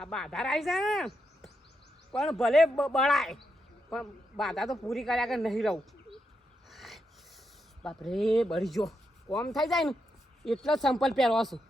આ બાધા આવી છે ને પણ ભલે બળાય પણ બાધા તો પૂરી કર્યા કે નહીં રહું. બાપરે બળી જો કોમ થઈ જાય ને એટલો જ સંપલ પહેરવા છું.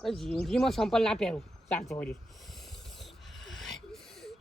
કઈ જિંદગીમાં સંપલ ના પહેરું ચાલતો વળી.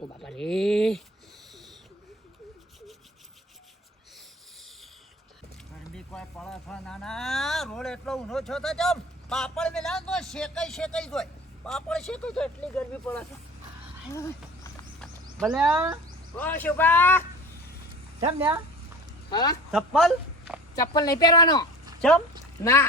ઓ બાપા રે ગરમી કોઈ પડે છે નાના રોડ એટલો ઊંધો છો તો જમ પાપડ મેલા તો શેકાઈ જોય પાપડ શેકાઈ તો એટલી ગરમી પડે છે ભલે ઓ શુભા કેમ ને હા ચપ્પલ નહીં પહેરવાનો ચમ ના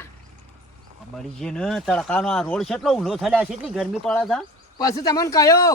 બળી છે ને તડકાનો આ રોડ છે એટલો ઊંધો થયા છે એટલી ગરમી પડે છે પછી તમને કહ્યો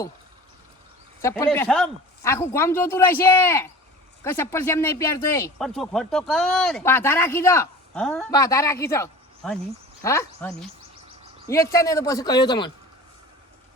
ચપ્પલ એટલે ચમ આખું ગામ જોતું રહેશે કે ચપ્પલ કેમ નહીં પહેરતો પણ ચોખવટ તો કર બાધા રાખી દો હા બાધા રાખી દો હાની હા હાની એ જ છે ને તો પછી કહ્યો તમને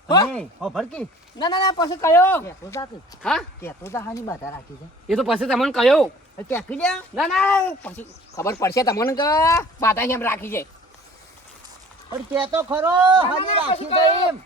હો? હો ભડકી ના પછી કહ્યો કેતો જા કે હા કેતો જા હાની બાધા રાખી છે એ તો પછી તમને કહ્યો કે કીધા ના પછી ખબર પડશે તમને કે બાધા કેમ રાખી છે. પણ કેતો ખરો હાની ના, રાખી પછી છે એમ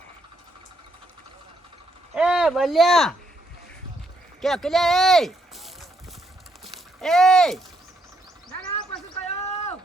એ બલ્યા કે કીધા એ ના પછી કહ્યો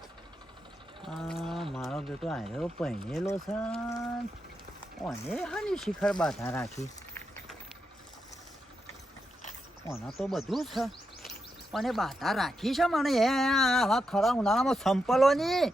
મારો બેટો આર્યો પહેરેલો છે ઓને હાની શિખર બાધા રાખી ઓના તો બધું છે પણ એ બાધા રાખી છે મને એ આવા ખરા ઉનાળામાં સંપલોની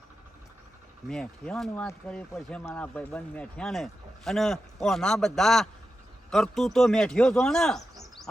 મેઠિયાની વાત કરવી પડશે મારા ભાઈબંધ મેઠિયાને અને ઓના બધા કરતું તો મેઠિયો જો ને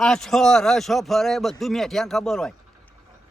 આ છો રસો ફરે બધું મેઠિયાને ખબર હોય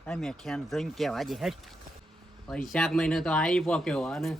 આ મેઠિયાને જોઈને કહેવા દે હેઠ વૈશાખ મહિનો તો આવી પોક્યો અને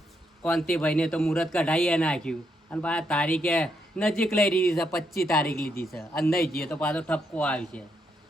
કોંતીભાઈને તો મુહૂર્ત કઢાઈએ નાખ્યું અને પાછા તારીખે નજીક લઈ રહી છે 25 તારીખ લીધી છે અને નહીં જઈએ તો પાછો ઠપકો આવશે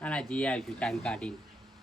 અને જઈએ આવીશું ટાઈમ કાઢીને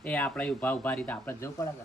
એ આપણે ઊભા રીતે આપણે જ જવું પડે.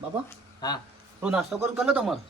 બાબા હા તો નાસ્તો કરું કરો તમારે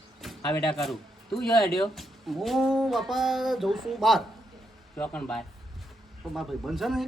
હા બેટા કરું તું જો હેડ્યો હું બાપા જઉં છું બહાર ચોકણ બાર તો મારા ભાઈ બનશે ને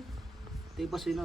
તે પછી એનો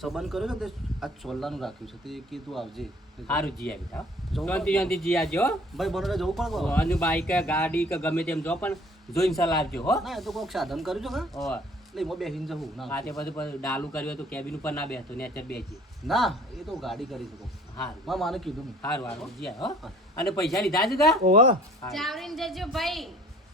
સંબંધ કર્યો ને તે આ ચોલ્લાનું રાખ્યું છે તે કીધું આવજે સારું જી આવી જવું શાંતિ જી આવજો ભાઈ બરોબર જવું પણ અને બાઈક કે ગાડી કે ગમે તેમ જો પણ જોઈને સલાહ આપજો હો. ના એ તો કોઈક સાધન કર્યું છે ઓ એટલે એમાં બેસીને જવું ના આ તે પછી ડાલું કર્યું હતું કેબિન ઉપર ના બેસતો નેચર બેસી ના એ તો ગાડી કરી શકો સારું માં માને કીધું મેં સારું સારું જી આવ હો. અને પૈસા લીધા છે કા ઓવા ચાવરીને જજો ભાઈ.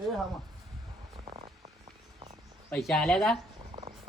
એ હા માં પૈસા આલ્યા તા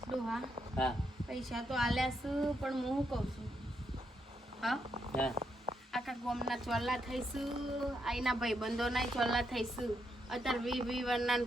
ડોહા હા પૈસા તો આલ્યા છું પણ હું શું કહું છું હા હા આખા ગામના ચોલ્લા થઈશું આઈના ભાઈબંધોના ચોલ્લા થઈશું અત્યારે 20 વર્ષના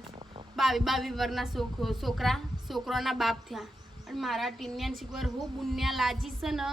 22 વર્ષના છોકરાના બાપ થયા અને મારા ટીનિયાન શીખવાર હું બુન્યા લાજી છે ને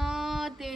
તે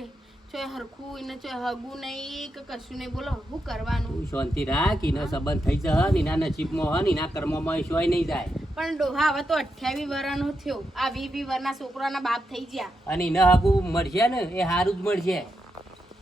ચોય હરખું એને ચોય હગું નહીં કે કશું નહીં બોલો શું કરવાનું. તું શાંતિ રાખ એનો સંબંધ થઈ જશે ને એના નસીબમાં હોય ને એના કર્મમાં શોય નહીં જાય પણ ડોહા હવે તો 28 વર્ષનો થયો આ 20 વર્ષના છોકરાના બાપ થઈ ગયા. અને એના હગું મળશે ને એ સારું જ મળશે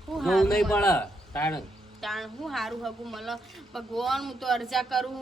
હું જોવું નહીં પડે તાણ તાણ હું હારું હગું મળે ભગવાન હું તો અરજા કરું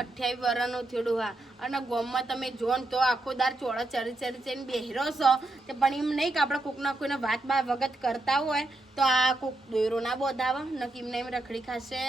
28 વર્ષનો થયો ડોહા અને ગામમાં તમે જો ને તો આખો દાર ચોળા ચરી બેહરો છો તે પણ એમ નહીં કે આપણે કોકના કોઈને વાત વગત કરતા હોય તો આ કોક દોયરો ના બોધાવા નકી એમને એમ રખડી ખાશે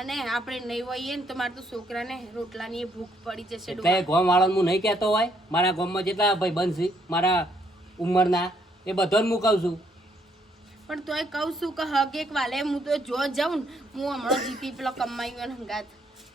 અને આપણે નહીં હોઈએ ને તો મારે તો છોકરાને રોટલાની ભૂખ પડી જશે એટલે ડોહા. ગામ વાળાને હું નહીં કહેતો હોય મારા ગામમાં જેટલા ભાઈ બનશે મારા ઉંમરના એ બધાને હું કહું છું પણ તોય કહું છું કે હગ એક વાલે હું તો જો જાઉં ને હું હમણાં જીતી પેલો કમાઈ હંગાત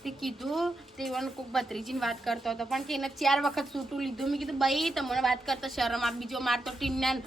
તે કીધું તે કોઈક ભત્રીજીની વાત કરતો હતો પણ કે એને 4 વખત સૂટું લીધું મેં કીધું ભાઈ તમને વાત કરતા શરમ આ બીજો માર તો ટીન્યાન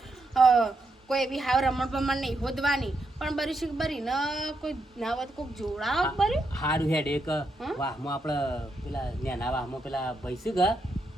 કોઈ એવી હાવ રમણ ભમણ નહીં હોદવાની પણ બરી શીખ બરી ને કોઈ ના હોય તો કોઈક જોડાવ બરી સારું હેડ એક વાહમાં આપણે પેલા નાના વાહમાં પેલા ભાઈ છે ગા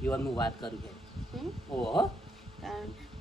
યુવાનનું વાત કરું છે ઓહો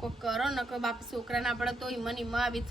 કોઈક કરો ને કે બાપ છોકરાને આપણે તો ઈમન આવી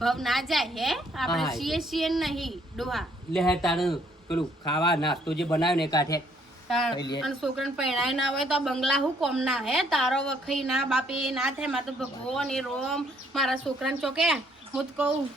ભાવ ના જાય હે આપણે છીએ નહીં ડોહા એટલે હે તારું પેલું ખાવા નાસ્તો જે બનાવ્યો ને કાંઠે અને છોકરાને પરણાય ના હોય તો બંગલા હું કોમ ના હે તારો વખઈ ના બાપે ના થાય મારે તો ભગવાન એ રોમ મારા છોકરાને ચોકે હું તો કહું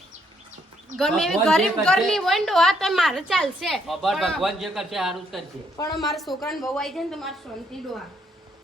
ગમે એવી ગરીબ ઘરની હોય ને ડોહા તો મારે ચાલશે ભગવાન જે કરશે સારું જ કરશે પણ મારા છોકરાને બહુ આવી જાય ને તો મારે શાંતિ ડોહા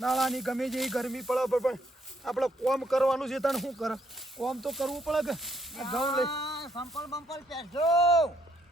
નાળાની ગમે જેવી ગરમી પડે પણ આપણે કોમ કરવાનું છે તને શું કરે કોમ તો કરવું પડે કે ઘઉં લઈ સંપલ બંપલ પહેરજો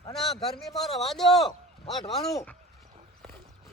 અને આ ગરમીમાં રવા દો વાઢવાનું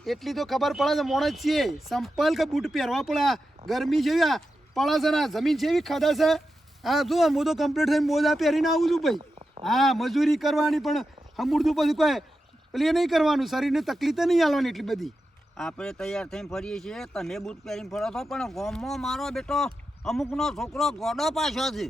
એટલી તો ખબર પડે છે મોણ જ છીએ સંપલ કે બૂટ પહેરવા પડે આ ગરમી જેવી આ પડે છે ને આ જમીન જેવી ખદા છે હા જો હું તો કમ્પ્લીટ થઈને મોજા પહેરીને આવું છું ભાઈ હા મજૂરી કરવાની પણ હમુરતું પછી કોઈ પેલી નહીં કરવાનું શરીરને તકલીફ નહીં આલવાની એટલી બધી આપણે તૈયાર થઈને ફરીએ છીએ તમે બૂટ પહેરીને ફરો છો પણ ગામમાં મારો બેટો અમુકનો છોકરો ગોડો પાછો છે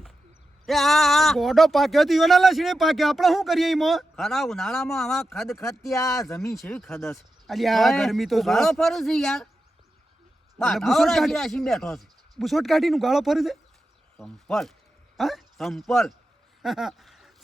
એ આ ગોડો પાક્યો તો ઈવના લસીને પાક્યો આપણે શું કરીએ એમાં ખરા ઉનાળામાં આવા ખદ ખદતી આ જમીન છે ખદસ અલી આ ગરમી તો ગાળો ફરે છે યાર બાટાઓ બુસોટ રાખી રાખીને બેઠો છે બુસોટ કાઢીનું ગાળો ફરે છે સંપલ હા સંપલ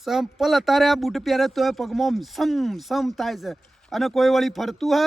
સંપલ અત્યારે આ બૂટ પહેરે તો પગમાં સમ થાય છે અને કોઈ વળી ફરતું હે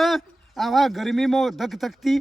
આવા ગરમીમાં ધકધકતી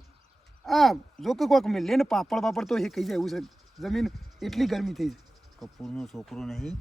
આ જો કે કોઈક મિલે ને પાપડ તો એ કહી જાય એવું છે જમીન એટલી ગરમી થઈ છે કપૂરનો છોકરો નહીં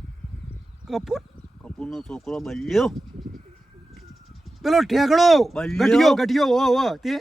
કપૂર કપૂરનો છોકરો બલ્યો પેલો ઠેકડો બલ્યો. ગઠિયો હો તે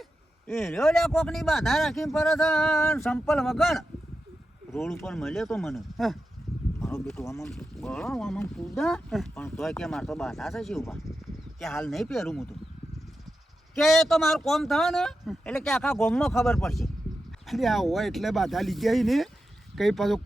એ રહ્યો લે કોકની બાધા રાખીને ફરે છે અને સંપલ વગર રોડ ઉપર મળ્યો તો મને હા મારો બેટો આમાં બળો આમાં કૂદા પણ તોય કે મારે તો બાધા છે છે ઉભા કે હાલ નહીં પહેરું હું તો કે એ તો મારું કોમ થાય ને એટલે કે આખા ગામમાં ખબર પડશે અને આ હોય એટલે બાધા લીધી આવી ને કઈ પાછો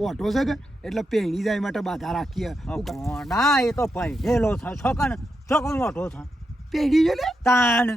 ઓટો છે કે એટલે પહેણી જાય માટે બાધા રાખીએ ગોડા એ તો પહેરેલો છે છોકન મોટો છે પહેરી છે ને તાણ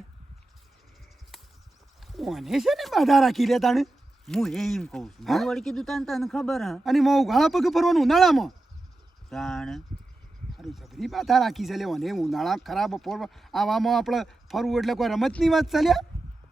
ઓને છે ને બાધા રાખી લે તાણે હું એમ કહું છું મેં વળી કીધું તને ખબર હે અને માં ઉઘાડા પગે ફરવાનું ઉનાળામાં તાણ અરે જબરી બાધા રાખી છે લે ઓને ઉનાળા ખરાબ બપોર આવામાં આપણે ફરવું એટલે કોઈ રમતની વાત ચાલ્યા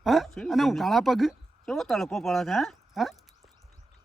હા અને ઉઘાડા પગ કેવો તડકો પડે છે હા હા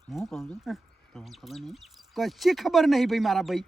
હું કહું છું તમને ખબર નહીં કશી ખબર નહીં ભાઈ મારા ભાઈ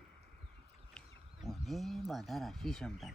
ઓને બાધા રાખી ક્ષમતા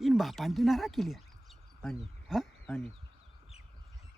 એને બાપાને તો ના રાખી લે અને હા અને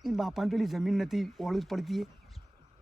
એને બાપાને પેલી જમીન નથી ઓળું જ પડતી એ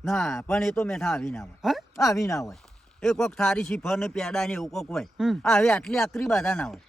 ના પણ એ તો મેઠા આવી ના હોય હા આવી ના હોય એ કોક થારી શીફર ને પેડા ને એવું કોક હોય હમ. આવી આટલી આકરી બાધા ના હોય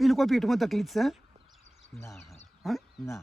એને કોઈ પેટમાં તકલીફ છે ના હા ના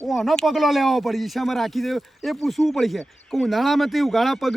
ઓનો પગલો લેવો પડી છે આમાં રાખી દે એ પૂછવું પડશે કે ઉનાળામાં તે ઉઘાડા પગ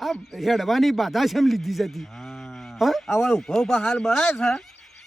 આ હેડવાની બાધા શેમ લીધી જતી હા હવે ઉભો ઉભા હાલ બળાય છે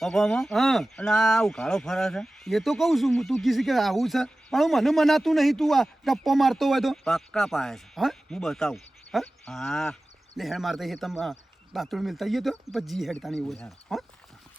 પગોમાં હા અને આ ઉઘાડો ફરે છે એ તો કહું છું તું કીધું કે આવું છે પણ મને મનાતું નહીં તું આ ટપ્પો મારતો હોય તો પક્કા પાય છે હા હું બતાવું હા હા લે હેડ મારતા એ તમે બાથરૂમ મિલતા જઈએ તો પછી હેડતા નહીં હોય હા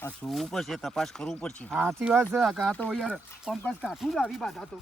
આ શું પડશે તપાસ કરવું પડશે સાચી વાત છે કાં તો યાર પંકજ કાઠું જ આવી બાધા તો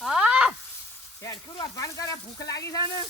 હા ભૂખ લાગી છે ને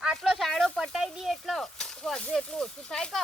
આટલો શાળો પટાઈ દી એટલો હજુ એટલું ઓછું થાય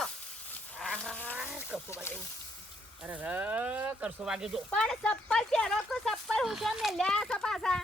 કરશો વાગે જો પણ ચપ્પલ પહેરો તો ચપ્પલ હુસો મે લ્યા છો પાછા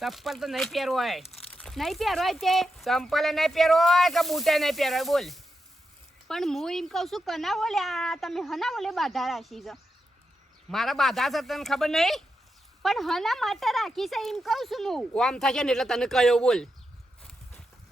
ચપ્પલ તો નહીં પહેરવો હોય નહીં પહેરોય તે ચંપલે નહીં પહેરવો હોય કે બૂટે નહીં પહેરવો હોય બોલ પણ હું એમ કહું છું કના બોલ્યા તમે હના બોલે બાધા રાખી છે મારા બાધા છે તને ખબર નહીં પણ હના માટે રાખી છે એમ કહું છું હું ઓમ થશે ને એટલે તને કહ્યો બોલ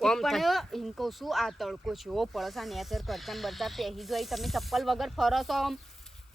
ઓમ પણ એમ કહું છું આ તડકો છે પડસા નેચર કરતા બરતા પહેરી જોઈ તમે ચપ્પલ વગર ફરો છો આમ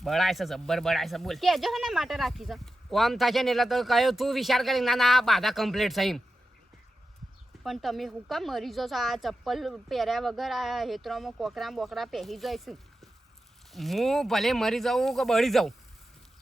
બળાય છે જબ્બર બળાય છે બોલ કેજો હના માટે રાખી છે ઓમ થશે ને એટલે તો કહ્યો તું વિચાર કરી ના ના આ બાધા કમ્પ્લીટ થઈ પણ તમે હું કામ મરી જો છો આ ચપ્પલ પહેર્યા વગર આ હેતરામાં કોકરા બોકરા પહેરી જોઈશું હું ભલે મરી જાઉં કે બળી જાઉં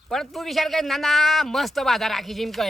પણ તું વિચાર કરી ના ના મસ્ત બાધા રાખી છે એમ કહે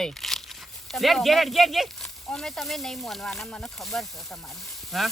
લેટ ઘેર અમે તમે નહીં માનવાના મને ખબર છે તમારી હા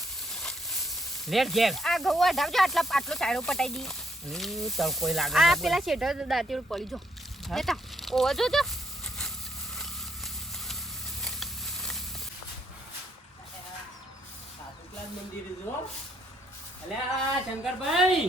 લેટ ઘેર આ ઘઉં અઢાવજો આટલો ચાયડો પટાઈ દી તડકોય લાગે આ પેલા શેઠો દાંતીડું પડી જો લેતા ઓવા જો મંદિર જો અલ્યા શંકરભાઈ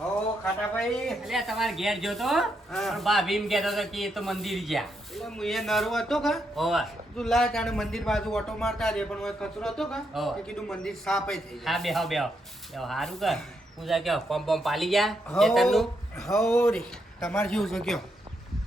ઓ ખાટાભાઈ અલ્યા તમારે ઘેર જો તો પણ ભાભી એમ કહેતો હતો કે એ તો મંદિર ગયા એટલે હું એ નરો હતો કા હોવા તું લા તાણે મંદિર બાજુ ઓટો મારતા જે પણ ઓય કચરો હતો કા હોવે. તે કીધું મંદિર સાફ થઈ જાય હા બેહો હારું કર પૂજા કયો પમ પાલી ગયા ખેતરનું હો રે તમારે જેવું છે કયો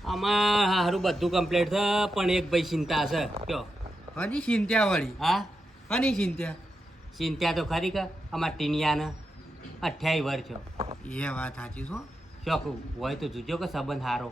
આમાં હારું બધું કમ્પ્લીટ છે પણ એક ભાઈ ચિંતા છે કયો હની ચિંત્યા વળી હા હની ચિંત્યા ચિંતા તો ખરી કે અમારા ટીનિયાને 28 વર્ષ છો એ વાત સાચી છો ચોખ્ખું હોય તો જોજો કે સંબંધ સારો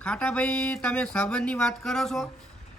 ખાટાભાઈ તમે સંબંધની વાત કરો છો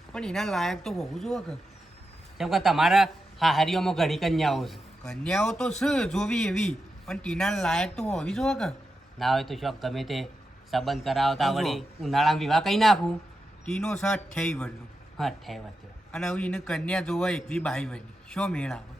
પણ એના લાયક તો હોવું જોઈએ કે કેમ કે તમારા હાહરીઓમાં ઘણી કન્યાઓ છે કન્યાઓ તો છે જોવી એવી પણ ટીના લાયક તો હોવી જોઈએ કે ના હોય તો શોખ ગમે તે સંબંધ કરાવતા સમજો. વળી ઉનાળામાં વિવાહ કઈ નાખું. ટીનો શર્ટ થઈ વળનું હા ઠે વાત અને હવે એને કન્યા જોવા એકવી બાઈ વળની શું મેળ આવે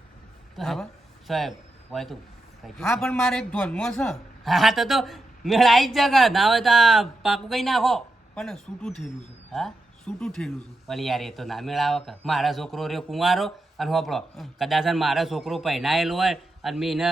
તો હવે? સાહેબ હોય તું કઈ દે. હા પણ મારે એક ધોનમાં છે હા તો મેળ આવી જ જગા ના હોય તો આ પાકું કઈ નાખો. પણ સૂટું થયેલું છે હા સૂટું થયેલું છે પણ યાર એ તો ના મેળ આવે કે મારા છોકરો રહ્યો કુંવારો અને હોપડો કદાચ અને મારો છોકરો પહેણાયેલો હોય અને મેં એને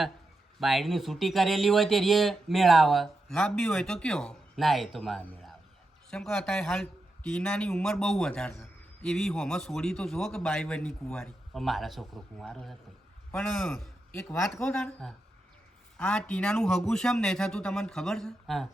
બાયડીની છૂટી કરેલી હોય તે રે મેળ આવે. લાંબી હોય તો કયો ના એ તો મારા મેળ આવે. કેમ કે અત્યારે હાલ ટીનાની ઉંમર બહુ વધારે છે એવી હોમાં છોડી તો જુઓ કે બાઈ વનની કુંવારી પણ મારા છોકરો કુંવારો છે ભાઈ. પણ એક વાત કહું તારે હા આ ટીનાનું હગું શેમ નહીં થતું તમને ખબર છે હા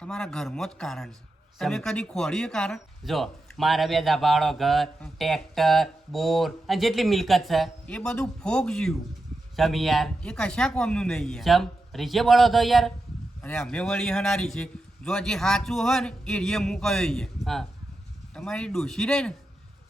તમારા ઘરમાં જ કારણ છે તમે કદી ખોડ્યું એ કારણ જો મારા બે ધાબાળો ઘર ટ્રેક્ટર બોર અને જેટલી મિલકત છે એ બધું ફોક જેવું સમ યાર એ કશા કોમનું નહીં યાર સમ રીચે બળો તો યાર. અરે અમે વળી હનારી છે જો જે સાચું હોય ને એ રીએ મૂકાયો અહીંયા હા તમારી ડોશી રહી ને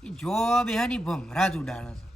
એ જો બેહાની ભમરા જ ઉડાડે છે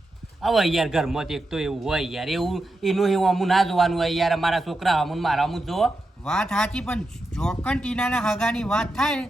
હવે યાર ઘરમાં તો એક તો એવું હોય યાર એવું એનું એવું અમું ના જોવાનું હોય યાર મારા છોકરા અમું ને મારા અમું જોવો. વાત સાચી પણ જોકન ટીનાના હગાની વાત થાય ને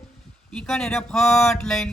ઈ કણ એટલે ફટ લઈને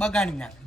બગાડી નાખે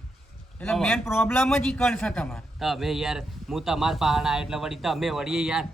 એટલે હવે. મેન પ્રોબ્લેમ જ ઈ કણ છે તમારે તમે યાર હું તમાર પહાણા એટલે વળી તમે વળીએ યાર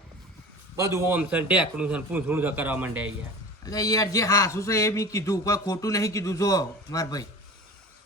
બધું ઓમ છે ને ઢેકણું છે ને પૂંછડું છે કરવા માંડ્યા યાર. એટલે યાર જે હાસું છે એ મેં કીધું કોઈ ખોટું નહીં કીધું જો માર ભાઈ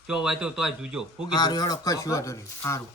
જો હોય તો તોય જોજો શું સારું કીધું? હેડો કશું વાંધો નહીં સારું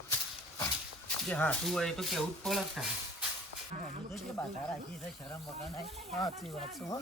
જે હાસું હોય એ તો કેવું જ પડે તારે. બાધા રાખી છે શરમ વગર નહીં. સાચી વાત છે હો.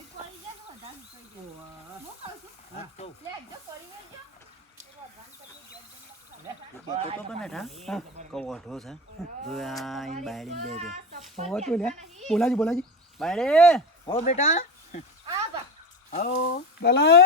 કહેતો તો કે મેઠા કહું ઓઢો છે જો આ ઈ બાયડીને બે દે હોવા તો લે બોલાજી બાયડે હો બેટા હો ભલા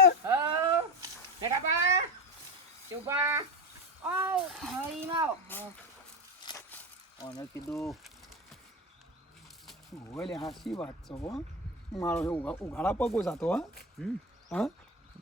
ઓને કીધું હોય લે હાચી વાત છે હો. મારો એ ઉઘાડા પગો જાતો હા હા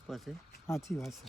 પછી સાચી વાત છે.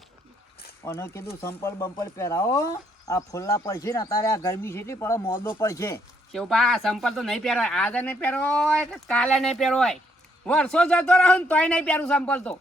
ઓને કીધું સંપલ બંપલ પહેરાવો આ ફૂલના પડશે ને અત્યારે આ ગરમી છે એટલી પડે મોદો પડશે શિવભા સંપલ તો નહીં પહેરો આજે નહીં પહેરો હોય કે કાલે નહીં પહેરો હોય વર્ષો જતો રહું ને તોય નહીં પહેરું સંપલ તો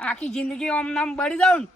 આખી જિંદગી ઓમ નામ બળી જાઉં ને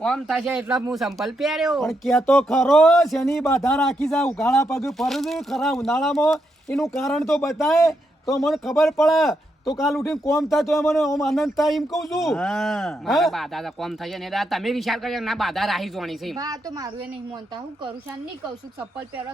ઓમ થશે એટલે હું સંપલ પહેર્યો પણ કેતો ખરો શેની બાધા રાખી જાય ઉઘાડા પગ ફરજ ખરા ઉનાળામાં એનું કારણ તો બતાય તો મને ખબર પડે તો કાલ ઉઠીને કોમ થાય તો મને આમ આનંદ થાય એમ કહું છું. હા મારા બાધા તો કોમ થશે ને એટલે તમે વિચાર કરજો ના બાધા રાહી જોણી છે બા તો મારું એ નહીં માનતા હું કરું છું નહીં કહું છું ચપ્પલ પહેરો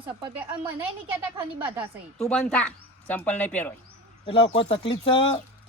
અને મને નહીં કહેતા ખાલી બાધા છે તું બંધ થા સંપલ નહીં પહેરો એટલે કોઈ તકલીફ છે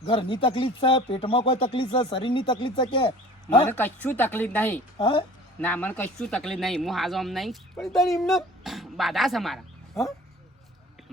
ઘરની તકલીફ છે પેટમાં કોઈ તકલીફ છે શરીરની તકલીફ છે કે મને કશું તકલીફ નહીં હા ના મને કશું તકલીફ નહીં હું હાજો આમ નહીં પણ તારી એમને બાધા છે મારા હા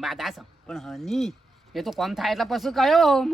બાધા છે પણ હની એ તો કોમ થાય એટલે પછી કયો હું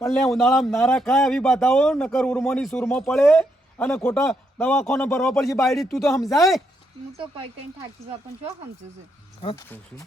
પણ લે ઉનાળામાં ના રાખાય આવી બાધાઓ નકર ઉર્મોની સુરમો પડે અને ખોટા દવાખાને ભરવા પડશે બાયડી તું તો સમજાય હું તો કઈ કઈ થાકી જા પણ શું સમજુ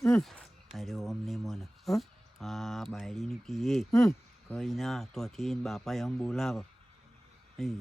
છું અરે ઓમ નહીં મને હા? આ બાયડીને કીએ કઈ ના તોથી એને બાપાએ આમ બોલાવે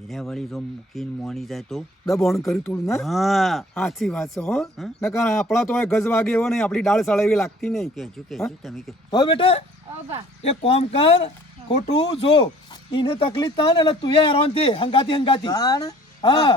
રે વળી જો મૂકીને મોની જાય તો દબાણ કર્યું થોડું ના હા સાચી વાત છે હો હમ? નકર આપણા તો ગજ વાગે એવો નહીં આપણી ડાળ સળાવી લાગતી નહીં કહેજો તમે કહો હવે બેટા ઓ બા એક કામ કર ખોટું જો એને તકલીફ થાય ને એટલે તું હેરાન થી હંગાતી કારણ હા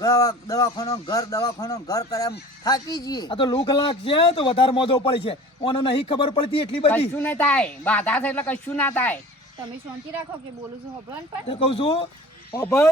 દવાખાનો ઘર કરે એમ થાકી જઈએ આ તો લુક લાગશે તો વધારે મોદો પડી છે ઓને નહીં ખબર પડતી એટલી બધી કશું નહીં થાય બાધા છે એટલે કશું ના થાય તમે શાંતિ રાખો કે બોલું છું હોભળો ને તે કહું છું ઓભળ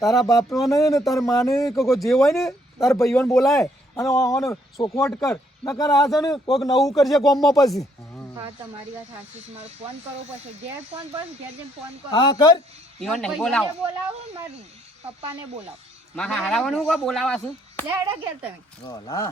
તારા બાપને ને તારા માને કે કોઈ જે હોય ને તારા ભાઈઓને બોલાય અને ઓને સોખવટ કર નકર આ છે ને કોઈક નવું કરશે ગામમાં પછી હા તમારી વાત સાચી છે મારે ફોન કરવો પડશે ઘેર ફોન પર ઘેર જઈને ફોન કરો હા કર ઈવન નહીં ભાઈઓને બોલાવો બોલાવો ને મારું પપ્પાને બોલાવો મારા હારાવાનું કોઈ બોલાવા છું લે હેડો ઘેર તમે રોલા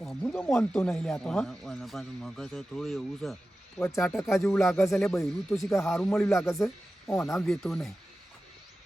હું તો માનતો નહીં લે આ તો હા ઓને પાછું મગજ થોડું એવું છે 50% જેવું લાગે છે એટલે બૈરું તો શીખર સારું મળ્યું લાગે છે ઓનામ વેતો નહીં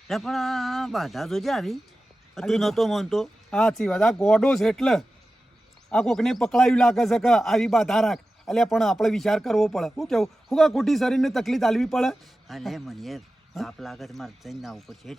લે પણ આ બાધા તો જ આવી તું નતો માનતો સાચી વાત આ ગોડો છે એટલે આ કોકને પકડાયું લાગે છે કે આવી બાધા રાખ એટલે પણ આપણે વિચાર કરવો પડે શું કેવું શું કા ખોટી શરીરને તકલીફ આલવી પડે હા લે મને યાર તાપ લાગે છે મારે જઈને ના ઉપર છે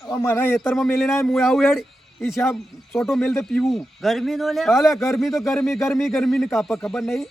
હવે મને હેતરમાં મેલીને આય હું આવું હેડ એ શા છોટો મેલ તો પીવું ગરમી નો લે હાલે ગરમી તો ગરમી ને કાપ ખબર નહીં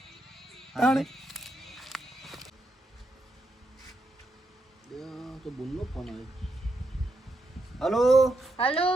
તાણે હલો હલો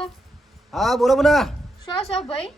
હા બોલો બોલા શું ભાઈ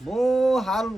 હું હાલ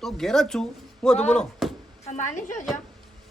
તો ઘેર જ છું હું હતું બોલો માની શું જો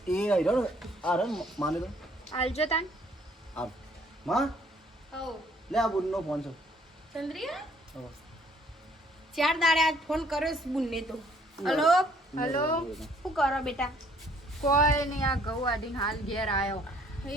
એ આવી રહ્યો ને આ રે માને તો આલજો તાન આવ માં હો લે આ બુનનો ફોન છે ચંદ્રિયા હવે. 4 દાડે આજ ફોન કર્યો છે બુનને તો હલો હલો શું કરો બેટા કોઈ નહીં આ ઘઉં વાડીને હાલ ઘેર આવ્યો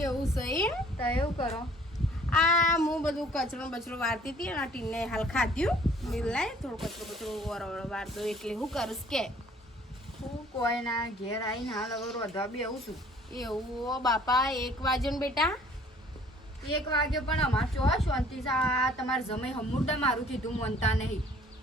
એવું છે એમ તો એવું કરો આ હું બધું કચરો બચરો વારતી હતી અને આ ટીનને હાલ ખાધ્યું મિલાય થોડો કચરો વરો વારતો એટલે હું કરીશ કે હું કોઈ ના ઘેર આવીને હાલ હવે રોધવા બી આવું છું એવું ઓ બાપા 1 વાગ્યો ને બેટા 1 વાગ્યો પણ અમાર ચો શાંતિ છે આ તમારે જમાઈ હમુરદા મારું કીધું મનતા નહીં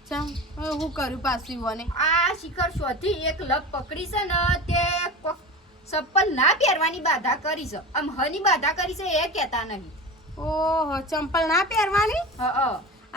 ચમ હવે હું કર્યું પાછું વને આ શિખર શોધી એક લપ પકડી છે ને તે કોક ચપ્પલ ના પહેરવાની બાધા કરી છે આમ હની બાધા કરી છે એ કહેતા નહીં ઓહો ચંપલ ના પહેરવાની હ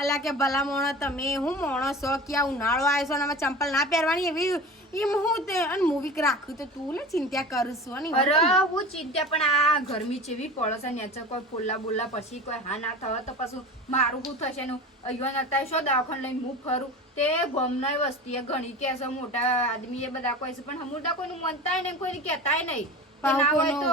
અલા કે ભલા મોણો તમે હું મોણો છો કે આ ઉનાળો આવ્યો છે અને આમાં ચંપલ ના પહેરવાની એવી એમ હું તે અને મૂવી રાખ્યું તો તું લે ચિંતા કરું છું અને અરે હું ચિંતા પણ આ ગરમી જેવી પડે છે નેચર કોઈ ફોલ્લા બોલ્લા પછી કોઈ હા ના થવા તો પછી મારું શું થશે નું અહીંયા નતા શું દવાખાને લઈને હું ફરું તે ગમનાય વસ્તી ઘણી કે છે મોટા આદમી એ બધા કોઈ છે પણ હમુરદા કોઈનું મનતાય નહીં કોઈને કહેતાય નહીં કે ના હોય તો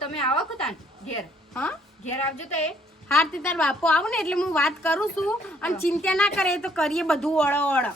તમે આવો ખતા ઘેર હા ઘેર આવજો તો એ હાર તે તાર બાપો આવું ને એટલે હું વાત કરું છું અને ચિંતા ના કરે તો કરીએ બધું ઓળો ઓળો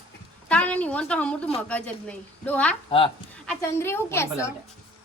તાને નિવન તો હમુર તો મગજ જ નહીં ડોહા હા આ ચંદ્રી હું કેસો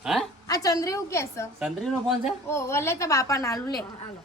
હા આ ચંદ્રી હું કેસો સંતરીનો ફોન છે ઓ વલે તો બાપા નાલું લે હાલો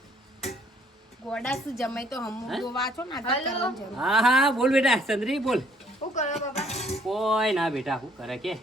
ગોડા શું જમાઈ તો હમુર તો વાંચો નાટક કરવાની જરૂર હા હા બોલ બેટા સંતરી બોલ શું કરો બાબા કોઈ ના બેટા શું કરે કે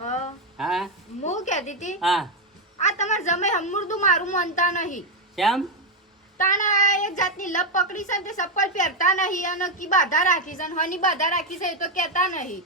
હા હા હું કહેતી હતી હા આ તમારે જમે હમુરદું મારું માનતા નહીં કેમ તાના એક જાતની લપ પકડી છે ને તે ચપ્પલ પહેરતા નહીં અને કી બાધા રાખી છે અને હની બાધા રાખી છે એ તો કહેતા નહીં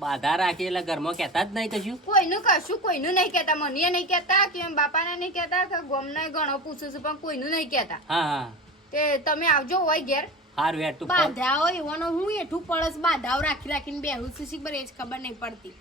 બાધા રાખી એટલે ઘરમાં કહેતા જ નહીં કશું કોઈનું કશું કોઈનું નહીં કહેતા મને નહીં કહેતા કે એમ બાપાને નહીં કહેતા કે ગોમને ઘણો પૂછું છું પણ કોઈનું નહીં કહેતા હા હા તે તમે આવજો હોય ઘેર હાર વેટ તું ફોન બાધા હોય એવાનો હું એઠું પડસ બાધાઓ રાખી રાખીને બેહું છું શીખબર એ જ ખબર નહીં પડતી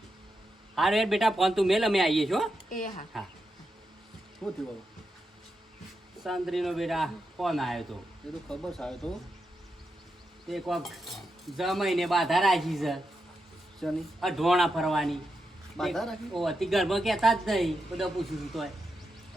હાર વેટ બેટા ફોન તું મેલ અમે આવીએ છો એ હા હા શું થયું બાબા સંતરીનો બેટા ફોન આવ્યો તો એ તો ખબર છે તો તે કોક જમાઈને બાધા રાખી છે શની અઢોણા ફરવાની બાધા રાખી? ઓ અતિ ઘરમાં કહેતા જ નહીં બધા પૂછું છું તોય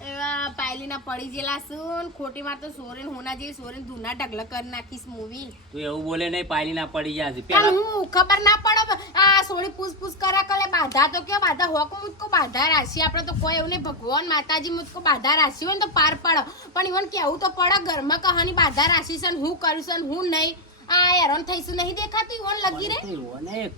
એવા પાયલીના પડી જેલા શું ખોટી માં તો સોરેન હોના જેવી સોરેન ધૂના ઢગલા કરી નાખીશ મૂવી તું એવું બોલે નહીં પાયલી ના પડી જાય પણ પેલા હું ખબર ના પડે આ સોળી પૂછ કરા કરે બાધા તો કયો બાધા હોક મુજકો બાધા રાશી આપણે તો કોઈ એવું નહીં ભગવાન માતાજી મુજકો બાધા રાશી હોય ને તો પાર પાડો પણ ઈવન કેવું તો પડે ઘરમાં કહાની બાધા રાશી છે ને હું કરું છું ને હું નહીં આ હેરાન થઈશું નહીં દેખાતું ઈવન લગી રે અને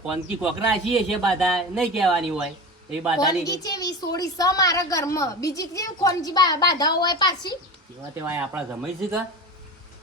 કોનકી કોકરા છીએ છે બાધા નહીં કહેવાની હોય એ બાધાની કોનગી ચેવી સોળી સ મારા ઘરમાં બીજી જે કોનજી બાધા હોય પાછી એવા તેવા આપણા જમાઈ છે કે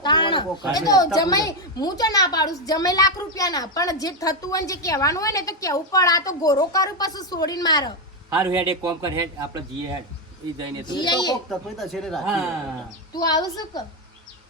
તાણ એ તો જમાઈ હું તો ના પાડું છું. જમાઈ લાખ રૂપિયાના પણ જે થતું હોય ને જે કહેવાનું હોય ને તો કેવું પડે આ તો ગોરો કરું પછી છોડીને મારો હારું હેડ એક કોમ કર હેડ આપણે જીએ હેડ એ જઈને તું જીએ. તો કોક તકલીફ છે રે રાખી હા તું આવું છું કે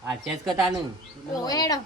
આ ચેસ કરતાનું ઓ હેડો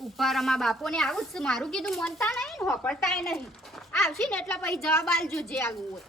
ઉપર અમારા બાપોને આવું જ છે મારું કીધું મનતા નહીં ને હોપડતાય નહીં આવશે ને એટલે પછી જવાબ આલજો જે આવું હોય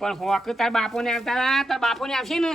પણ હોક તાર બાપોને આવતા તાર બાપોને આવશે ને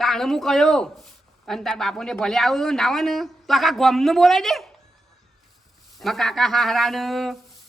તાણે હું કયો અને તાર બાપોને ભલે આવું ના હોય ને તો આખા ગામનું બોલાય દે મારા કાકા હારાને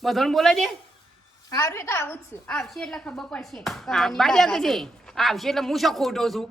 બધાને બોલાય દે સારું એ તો આવું જ છે આવશે એટલે ખબર પડશે આબા દે કે છે આવશે એટલે હું શું ખોટો છું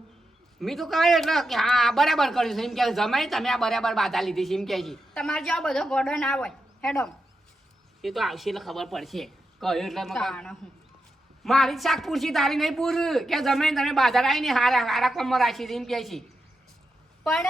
મેં તો કહ્યું એટલે કે હા બરાબર કર્યું છે એમ કે જમાઈ તમે આ બરાબર બાધા લીધી છે એમ કહે છે તમારે જેવા બધો ગોડો ના હોય હેડો એ તો આવશે એટલે ખબર પડશે કહ્યું એટલે મેં કહ્યું, તાણ હું મારી જ શાક પૂરશી તારી નહીં પૂર કે જમાઈ તમે બાધા રાખીને હારા હારા કોમમાં રાખી છે એમ કહે છે પણ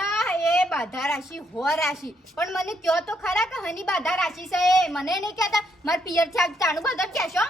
એ બાધા રાશિ હો રાશિ પણ મને કયો તો ખરા કે હની બાધા રાશિ છે એ મને નહીં કહેતા માર પિયર છે તાણું બધા કહેશો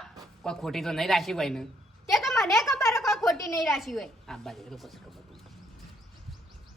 કોઈ ખોટી તો નહીં રાખી ભાઈ ને તે તો મને ખબર કોઈ ખોટી નહીં રાશિ હોય આ બાજુ તો પછી ખબર પડે.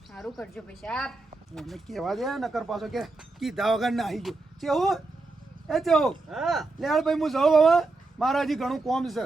સારું કરજો પૈસા મને કહેવા દે નકર પાછો કે કીધા વગર ના આવી ગયો ચેવું એ ચેવું હા લે હાલ ભાઈ હું જાઉં હવે મારા હજી ઘણું કોમ છે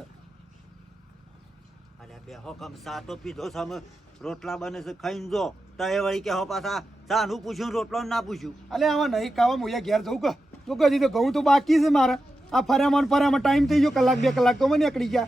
અલ્યા બેહો કમ સા તો પીધો સામે રોટલા બને છે ખાઈને જો તો એ વળી કે હો પાછા સાનું પૂછ્યું રોટલો ના પૂછ્યું અલે આમાં નહીં ખાવા હું ઘેર જવું કે તું કદી તો ઘઉં તો બાકી છે મારે આ ફર્યામાં ટાઈમ થઈ ગયો કલાક 2 કલાક તો મને નીકળી ગયા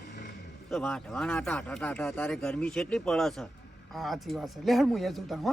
તો વાઢવાના ટાટા ટાટા તારે ગરમી કેટલી પડે છે. હા સાચી વાત છે લે હેડ હું એ જોતા હો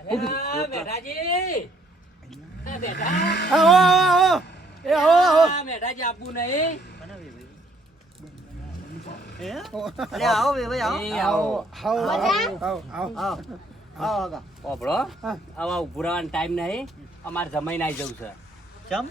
અરે મેઠાજી એ બેઠા આવો આવો આવો એ આવો આવો આ મેઠાજી આપવું નહીં હે? અરે આવો બે ભાઈ આવો. એ આવો આવો આવો આવો આવો આવો આગા. ઓભળો હા. આવા ઉભું રહેવાનો ટાઈમ નહીં અમારે જમાઈને આવી જવું છે ચમ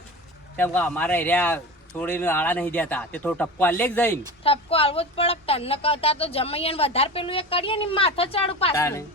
કેમ કે અમારે એરિયા છોડીને આળા નહીં દેતા તે થોડો ટપકો આલે જઈને ઠપકો આલવો જ પડે તને કરતા તો જમૈયાને વધારે પેલું એ કરીએ ને માથા ચાડું તાણે. પાછું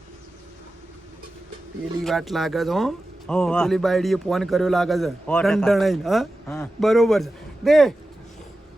પેલી વાત લાગે છે હો હો વાહ. પેલી બાયડીએ ફોન કર્યો લાગે છે 100%. દંડણાઈને, હા હા બરોબર છે દે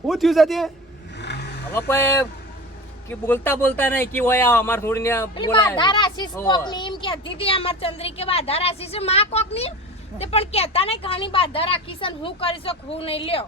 હું થયું સાથે હવે કોઈ કે બોલતા બોલતા નહીં કે ઓય આવો અમારે થોડીને પેલી બાધા રાશિસ કોક ની એમ કહેતી હતી અમાર ચંદ્રી કે બાધા રાખી છે માં કોક ની તે પણ કહેતા નહીં ઘણી બાધા રાખી છે ને હું કરી શકું હું નહીં લ્યો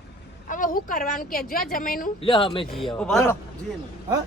હવે હું કરવાનું કેજો આ જમાઈનું લ્યો અમે જઈએ હવે. ઉભા રહો. હા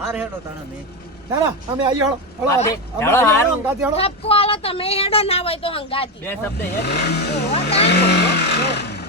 હાર હેડો તાણે મેં. ના ના અમે આવી હળો હળો હા, તે અમે હેડો, આવી હારું. હળો, ગાતી હળો. ઠપકો આલો તમે હેડો ના હોય તો હંગાતી બે શબ્દ હે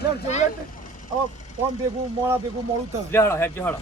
લે, ચેવડે. હવે ફોન ભેગું મોડા ભેગું મોડું થયું લ્યો હળો હેડજો હળો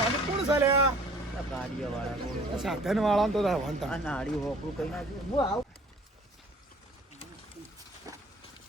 હવે કોણ ચાલે આ આ ગાડીઓવાળા બોલો. સાધન વાળા તો તારા વાંધા આ નાળી હોકરું કઈ નાખ્યું. હું આવું.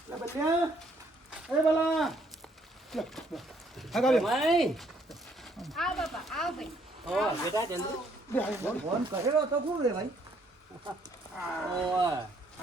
લે બલ્યા એ બલા લે, લે. હા ગાડી ભાઈ આવ બાપા આવ ભાઈ ઓ બેટા ચંદ્ર લે, આવી, લે. ફોન કરેલો તો ખૂબ રે ભાઈ. ઓ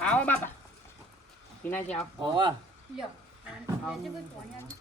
આવો બાપા ટીનાજી આવો ઓ લ્યો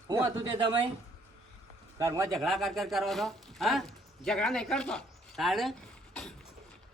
હું હતું તે તમે ઘરમાં ઝઘડા કર કરો છો હા ઝઘડા નહીં કરતો તાણે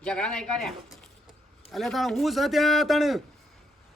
ઝઘડા નહીં કર્યા અલ્યા તાણ હું છે ત્યાં તાણ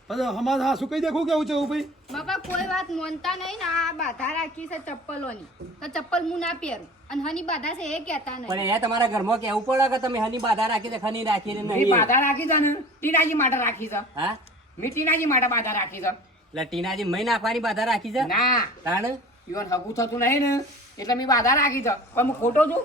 હવે હમાર હા શું કહી દેખું કેવું છે એવું ભાઈ બાપા કોઈ વાત માનતા નહીં ને આ બાધા રાખી છે ચપ્પલોની તો ચપ્પલ હું ના પહેરું અને હની બાધા છે એ કહેતા નહીં પણ એ તમારા ઘરમાં કેવું પડે કે તમે હની બાધા રાખી છે ખની રાખી ને મેં નહીં બાધા રાખી છે ને ટીનાજી માટે રાખી છે હા મેં ટીનાજી માટે બાધા રાખી છે એટલે ટીનાજી મહી નાખવાની બાધા રાખી છે ના તાણે ઈવન હગું થતું નહીં ને એટલે મેં બાધા રાખી છે પણ હું ખોટો છું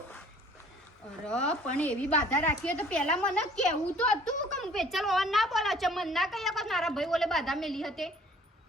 અરે પણ એવી બાધા રાખી હોય તો પેલા મને કેવું તો હતું કે હું પેચલ હોવા ના બોલા છે મને ના કહ્યા કે મારા ભાઈ ઓલે બાધા મેલી હતી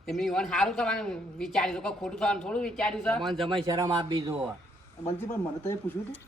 તે મેં ઈવન સારું થવાનું વિચાર્યું કે ખોટું થવાનું થોડું વિચાર્યું છે મન જમાઈ શરમ આપી દો બનજી પણ મને તો એ પૂછ્યું હતું.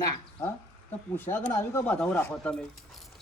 ના હા તો પૂછ્યા કે આવ્યું કે બાધાઓ રાખો તમે.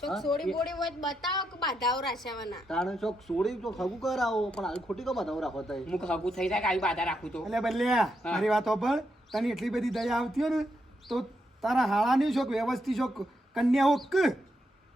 ચોક સોડી બોડી હોય તો બતાવો કે બાધાઓ રાશાવાના તાણે ચોક સોડી ચોક હગું કરાવો પણ આવી ખોટી કે બાધાઓ રાખો તમે. હું હગું થઈ જાય કે આવી બાધા રાખું તો એટલે બલ્યા મારી વાત સાંભળ તને એટલી બધી દયા આવતી હોય ને તો તારા હાળાની શોક વ્યવસ્થિત શોક કન્યાઓ કે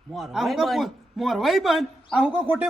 આ હું કા મોરવાઈ પણ આ હું કા ખોટે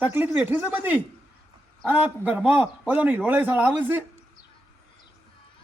તકલીફ બેઠી છે બધી આ ઘરમાં બધો ની લોળે સળાવે છે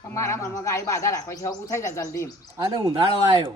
પણ મારા મનમાં કે આવી બાધા રાખવા છે હગું થઈ જાય જલ્દી અને ઉનાળો આવ્યો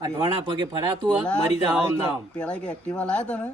અઠવાણા પગે ફરાતું હોય, મરી જાવ આમ ના આમ. પેલા એક એક્ટિવા લાયા તમે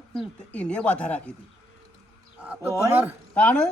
એને બાધા રાખી હતી. આ તો તમાર તાણે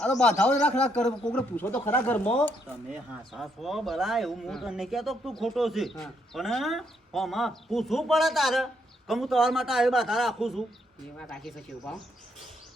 આ તો બાધાઓ રાખ રાખ કરે કોકને પૂછો તો ખરા ઘરમાં તમે હાસા છો બલા એવું હું તને કહેતો કે તું ખોટો છે પણ ઓમાં પૂછવું પડે તારે કે હું તમારા માટે આવી બાધા રાખું છું. એ વાત આખી છે શિવભાવ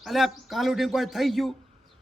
અલ્યા કાલ ઉઠીને કોઈ થઈ ગયું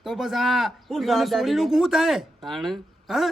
તો બસ આ શું પેલું સોડીનું શું થાય તાણે હા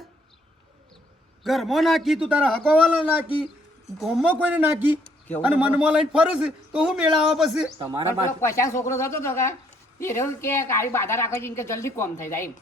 ઘરમાં નાખી તું તારા હકોવાલા નાખી ગામમાં કોઈને નાખી કેવું અને મનમાં લઈને ફરે છે તો હું મેળાવા પછી તમારા પેલો બાજુ પચાસ છોકરો થતો હતો કે એ રહ્યો કે આવી બાધા રાખવા છે કે જલ્દી કોમ થઈ જાય એમ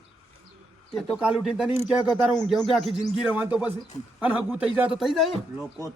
એ તો કાલ ઉઠીને તને એમ કહે કે તારે ઊંઘે ઊંઘે આખી જિંદગી રહેવાનું તો પછી અને હગું થઈ જાય તો થઈ જાય લોકો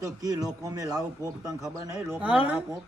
તો કી લોકો મેં લાવું પોક તને ખબર નહીં લોકો હા. ના પોક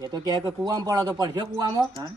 એ તો કહે કે કુવામાં પડો તો પડશે કુવામાં તાણ.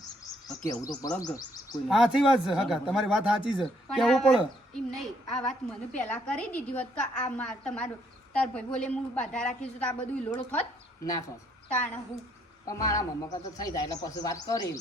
આ કેવું તો પડે કે કોઈને. સાચી વાત છે હગા તમારી વાત સાચી છે પણ કેવું આ પડે વાત એમ નહીં આ વાત મને પહેલા કરી દીધી હોત કે આ તમારું તાર ભાઈ બોલે હું બાધા રાખીશું તો આ બધું લોડો થોત ના થશે તાણ હું પણ મારા મમ્મા તો થઈ જાય એટલે પછી વાત કરી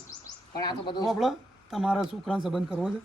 પણ આ તો બધું આપણો તમારા છોકરાનો સંબંધ કરવો છે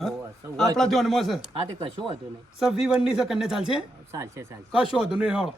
સૌ આપણા ધ્યાનમાં છે હા તે કશું હતું નહીં સબ વીવનની છે કન્યા ચાલશે ચાલશે ચાલશે કશું હતું નહીં હળો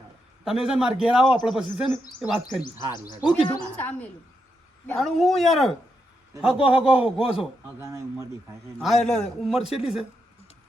તમે છે ને મારે ઘેર આવો આપણે પછી છે ને એ વાત કરીએ સારું સારું. શું કીધું હું સામેલું તાણ હું યાર હગો હગો હગો છો હગાની ઉંમર દેખાય છે હા એટલે ઉંમર કેટલી છે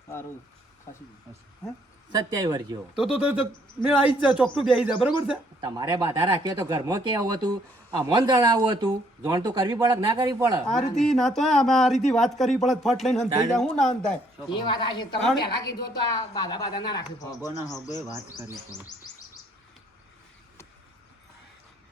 સારું ખાસી હશે. 27 વર્ષ જેવો તો મેળ આવી જ જાય ચોખ્ખું બે આવી જાય બરાબર છે તમારે બાધા રાખીએ તો ઘરમાં કેવું હતું અમોન જણાવવું હતું જોણ તો કરવી પડે કે ના કરવી પડે આ રીતે ના તો અમે આ રીતે વાત કરવી પડે ફટ લઈને હંતાઈ જાય હું ના હંતાય એ વાત આ છે તમે પહેલા કીધું તો આ બાધા બાધા ના રાખવી પડે હગોના હગોએ વાત કરવી પડે.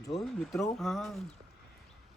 જોયું મિત્રો હા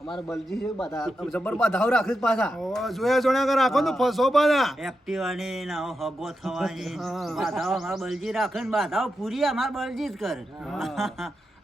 અમારે બલજી છે બધા આમ જબર બાધાઓ રાખે છે પાછા. હવે જોયા જોયા કર રાખો ને તો ફસો પાછા. એક્ટિવાની ને આવો હગો થવાની બાધાઓ અમારા બલજી રાખે ને બાધાઓ પૂરી અમારા બલજી જ કરે.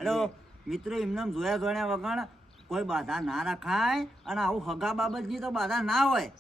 એટલે મિત્રો એમને જોયા જોયા વગર કોઈ બાધા ના રખાય અને આવું હગા બાબતની તો બાધા ના હોય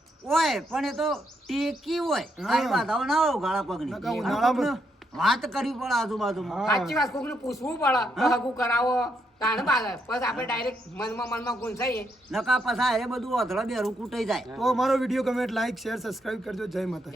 પણ એ તો ટેકી હોય આ બાધાઓ ના હોય ગાળા પગની. નકા ઉનાળામાં વાત કરવી પડે આજુબાજુમાં. સાચી વાત કોકને પૂછવું પડે કે હગું કરાવો તાણે બાદ પછી આપણે ડાયરેક્ટ મનમાં ગુંસાઈએ. નકા પછા એ બધું અધળો બેરું કૂટાઈ જાય. તો અમારો video comment like share subscribe કરજો. જય માતા.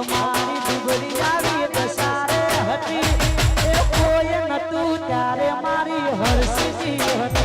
અમારી ડુબરી આવી દસારે હતી એ કોઈ નતું ત્યારે મારી હરસી હતી.